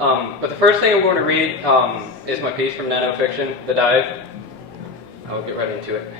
But the first thing I'm going to read is my piece from NANO Fiction, The Dive. I'll get right into it.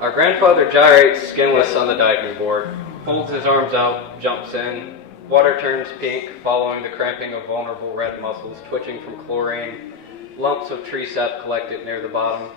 Our grandfather gyrates skinless on the diving board, holds his arms out, jumps in. Water turns pink, following the cramping of vulnerable red muscles twitching from chlorine. Lumps of tree sap collected near the bottom.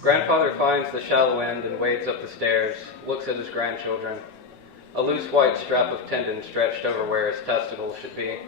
Grandfather finds the shallow end and wades up the stairs, looks at his grandchildren. A loose white strap of tendon stretched over where his testicles should be.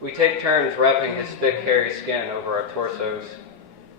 We take turns wrapping his thick, hairy skin over our torsos.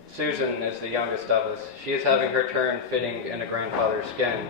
Susan is the youngest of us. She is having her turn fitting into grandfather's skin,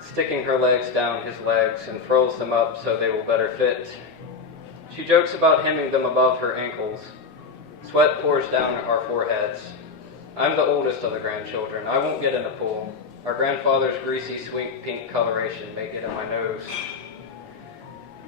sticking her legs down his legs and furls them up so they will better fit. She jokes about hemming them above her ankles. Sweat pours down our foreheads. I'm the oldest of the grandchildren. I won't get in the pool. Our grandfather's greasy, sweet pink coloration may get in my nose.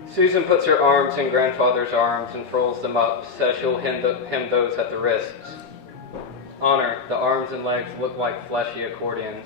Susan puts her arms in grandfather's arms and furls them up, says she'll hem those at the wrists. On her, the arms and legs look like fleshy accordions.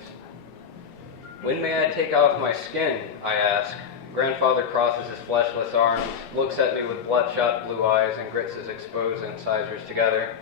When may I take off my skin? I ask. Grandfather crosses his fleshless arms, looks at me with bloodshot blue eyes, and grits his exposed incisors together.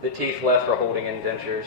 The teeth left are holding indentures.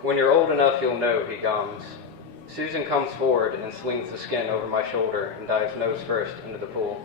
When you're old enough, you'll know, he gums. Susan comes forward and slings the skin over my shoulder and dives nose first into the pool.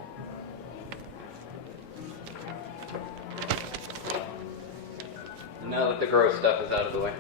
And now that the gross stuff is out of the way.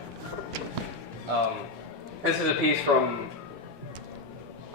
This is a piece from,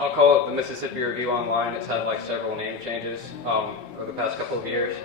I'll call it the Mississippi Review Online. It's had like several name changes over the past couple of years.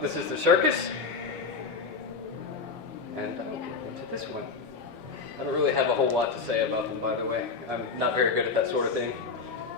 This is the circus. And I'll get into this one. I don't really have a whole lot to say about them, by the way. I'm not very good at that sort of thing.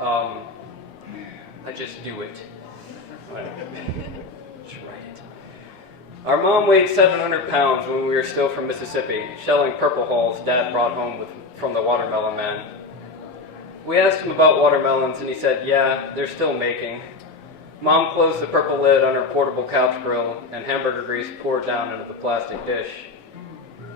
I just do it. Just write it. Our mom weighed 700 pounds when we were still from Mississippi, shelling purple hulls Dad brought home from the watermelon man. We asked him about watermelons, and he said, yeah, they're still making. Mom closed the purple lid on her portable couch grill, and hamburger grease poured down into the plastic dish.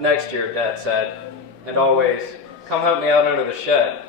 Next year, Dad said, and always, come help me out under the shed.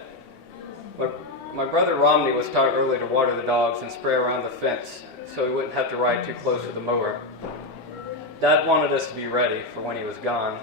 My brother Romney was taught early to water the dogs and spray around the fence so he wouldn't have to ride too close to the mower. Dad wanted us to be ready for when he was gone.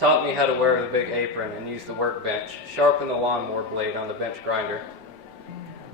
Taught me how to wear the big apron and use the workbench, sharpen the lawnmower blade on the bench grinder.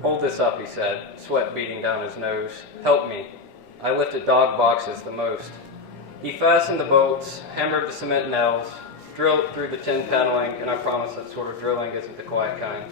Hold this up, he said, sweat beating down his nose. Help me. I lifted dog boxes the most. He fastened the bolts, hammered the cement nails, drilled through the tin paneling, and I promise that sort of drilling isn't the quiet kind.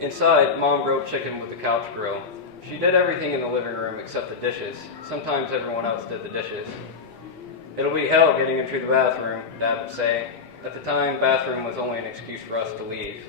Inside, Mom grilled chicken with the couch grill. She did everything in the living room except the dishes. Sometimes everyone else did the dishes. It'll be hell getting into the bathroom, Dad would say. At the time, bathroom was only an excuse for us to leave.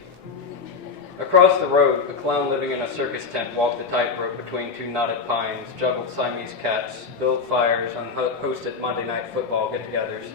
Across the road, a clown living in a circus tent walked the tightrope between two knotted pines, juggled Siamese cats, built fires, and hosted Monday night football get-togethers.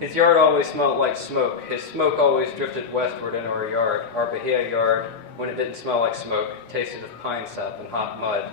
His yard always smelled like smoke. His smoke always drifted westward into our yard. Our Bahia yard, when it didn't smell like smoke, tasted of pine sap and hot mud.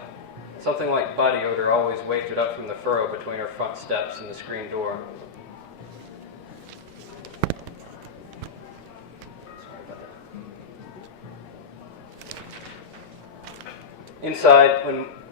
Something like body odor always wafted up from the furrow between our front steps and the screen door. Inside,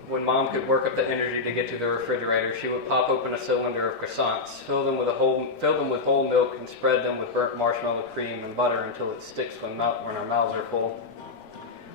when Mom could work up the energy to get to the refrigerator, she would pop open a cylinder of croissants, fill them with whole milk, and spread them with burnt marshmallow cream and butter until it sticks when our mouths are full.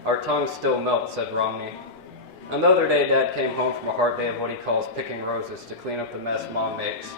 Our tongues still melt, said Romney. Another day, Dad came home from a hard day of what he calls picking roses to clean up the mess Mom makes.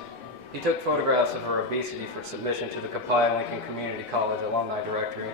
He took photographs of her obesity for submission to the Copiah Lincoln Community College Alumni Directory.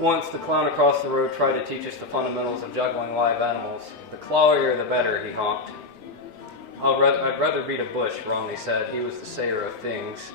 Once, the clown across the road tried to teach us the fundamentals of juggling live animals. The clawier the better, he honked. I'd rather beat a bush, Romney said. He was the sayer of things.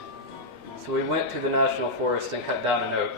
So we went to the national forest and cut down an oak.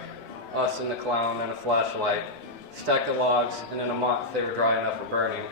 Us and the clown and a flashlight. Stacked the logs, and in a month they were dry enough for burning.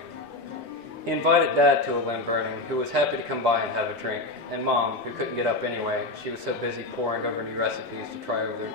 He invited Dad to a limb burning, who was happy to come by and have a drink, and Mom, who couldn't get up anyway. She was so busy poring over new recipes to try over the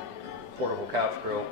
portable couch grill.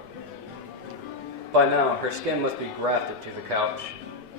By now, her skin must be grafted to the couch.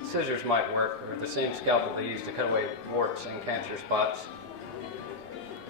Scissors might work, or the same scalpel they use to cut away warts and cancer spots.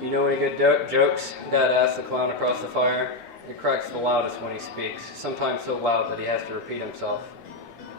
You know any good jokes? Dad asked the clown across the fire. It cracks the loudest when he speaks, sometimes so loud that he has to repeat himself.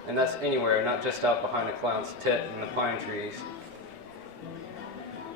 And that's anywhere, not just out behind a clown's tit in the pine trees.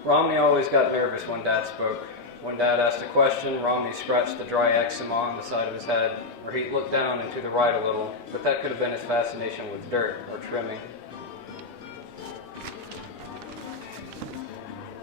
Romney always got nervous when Dad spoke. When Dad asked a question, Romney scratched the dry eczema on the side of his head, or he'd look down and to the right a little, but that could have been his fascination with dirt or trimming.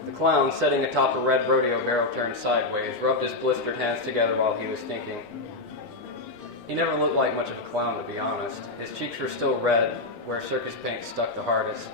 The clown, sitting atop a red rodeo barrel turned sideways, rubbed his blistered hands together while he was thinking. He never looked like much of a clown, to be honest. His cheeks were still red, where circus paint stuck the hardest.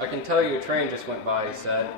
"I can tell you a train just went by," he said.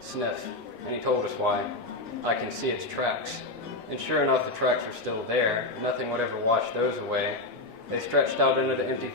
Sniff. And he told us why. "I can see its tracks." And sure enough, the tracks were still there. Nothing would ever wash those away. They stretched out into the empty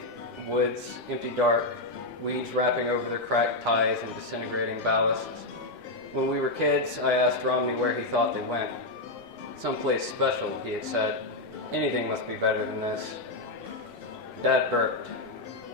woods, empty dark, weeds wrapping over their cracked ties and disintegrating ballasts. When we were kids, I asked Romney where he thought they went. "Someplace special," he had said. "Anything must be better than this." Dad burped.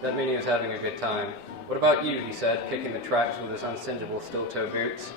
That meant he was having a good time. "What about you?" he said, kicking the tracks with his unsingeable steel-toe boots,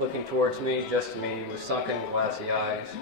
looking towards me, just me, with sunken, glassy eyes.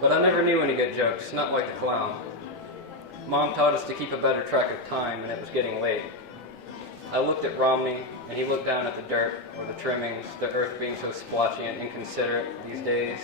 But I never knew any good jokes, not like the clown. Mom taught us to keep a better track of time, and it was getting late. I looked at Romney, and he looked down at the dirt, or the trimmings, the earth being so splotchy and inconsiderate these days.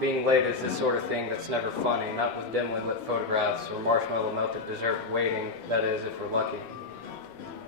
Being late is this sort of thing that's never funny, not with dimly lit photographs or marshmallow melted dessert waiting, that is, if we're lucky.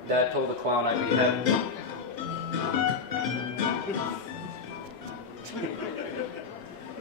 Dad told the clown I'd be happy.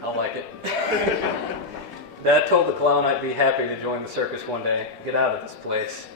I like it. Dad told the clown I'd be happy to join the circus one day, get out of this place.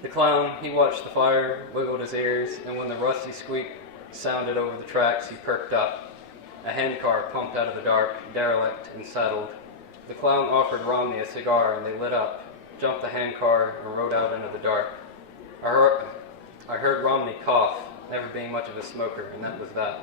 The clown, he watched the fire, wiggled his ears, and when the rusty squeak sounded over the tracks, he perked up. A handcar pumped out of the dark, derelict and settled. The clown offered Romney a cigar, and they lit up, jumped the handcar, and rode out into the dark. I heard Romney cough, never being much of a smoker, and that was that.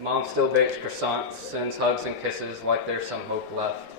Mom still bakes croissants, sends hugs and kisses like there's some hope left.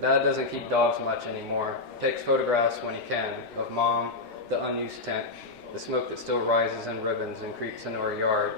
Dad doesn't keep dogs much anymore. Takes photographs when he can of Mom, the unused tent, the smoke that still rises in ribbons and creeps into our yard,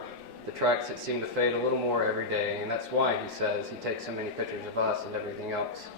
the tracks that seem to fade a little more every day, and that's why, he says, he takes so many pictures of us and everything else.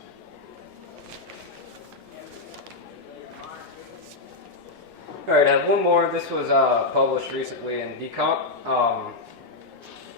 All right, I have one more. This was published recently in Decomp.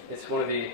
It's one of the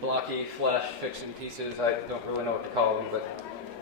blocky flash fiction pieces. I don't really know what to call them, but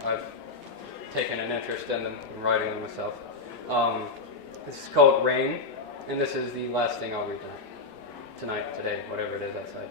I've taken an interest in them and writing them myself. This is called Rain, and this is the last thing I'll read tonight, today, whatever it is outside.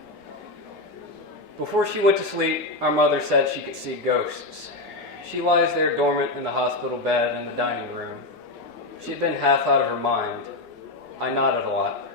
Before she went to sleep, our mother said she could see ghosts. She lies there dormant in the hospital bed in the dining room. She'd been half out of her mind. I nodded a lot.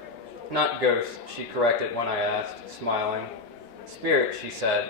"Not ghosts," she corrected when I asked, smiling. "Spirits," she said,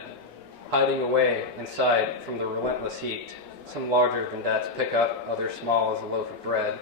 hiding away inside from the relentless heat, some larger than Dad's pickup, others small as a loaf of bread.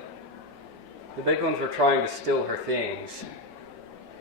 The big ones were trying to steal her things.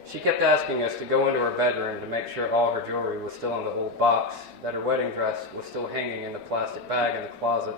She kept asking us to go into her bedroom to make sure all her jewelry was still in the old box, that her wedding dress was still hanging in the plastic bag in the closet.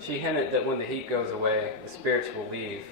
She hinted that when the heat goes away, the spirits will leave.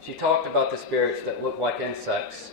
She talked about the spirits that look like insects,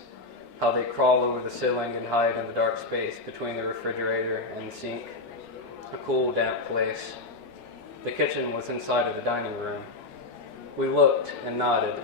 how they crawl over the ceiling and hide in the dark space between the refrigerator and the sink, a cool, damp place. The kitchen was inside of the dining room. We looked and nodded.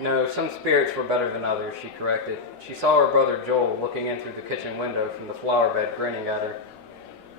"No, some spirits were better than others," she corrected. She saw her brother Joel looking in through the kitchen window from the flower bed, grinning at her.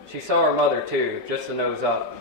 She saw her mother, too, just the nose up,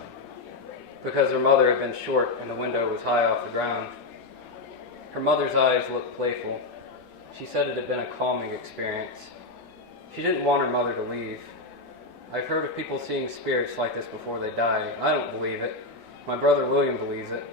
because her mother had been short and the window was high off the ground. Her mother's eyes looked playful. She said it had been a calming experience. She didn't want her mother to leave. I've heard of people seeing spirits like this before they die. I don't believe it. My brother William believes it.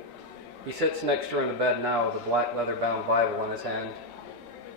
He sits next to her in the bed now with a black leather-bound Bible in his hand.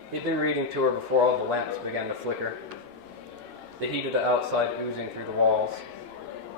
He'd been reading to her before all the lamps began to flicker, the heat of the outside oozing through the walls.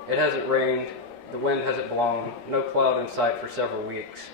It hasn't rained. The wind hasn't blown. No cloud in sight for several weeks.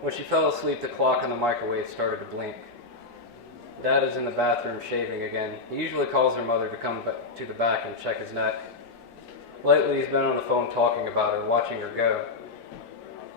When she fell asleep, the clock in the microwave started to blink. Dad is in the bathroom shaving again. He usually calls her mother to come to the back and check his neck. Lately, he's been on the phone talking about her, watching her go.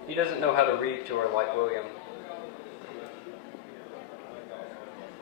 He doesn't know how to read to her like William.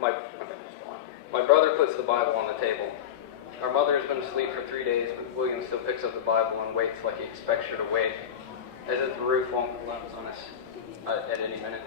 My brother puts the Bible on the table. Our mother has been asleep for 3 days, but William still picks up the Bible and waits like he expects her to wait, as if the roof won't collapse on us at any minute.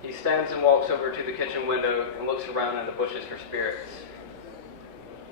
He stands and walks over to the kitchen window and looks around in the bushes for spirits.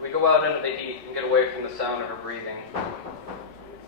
We go out into the heat and get away from the sound of her breathing.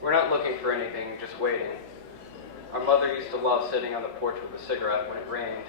We're not looking for anything, just waiting. Our mother used to love sitting on the porch with a cigarette when it rained.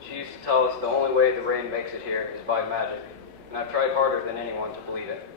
She used to tell us the only way the rain makes it here is by magic, and I've tried harder than anyone to believe it.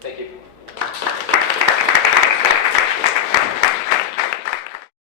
Thank you.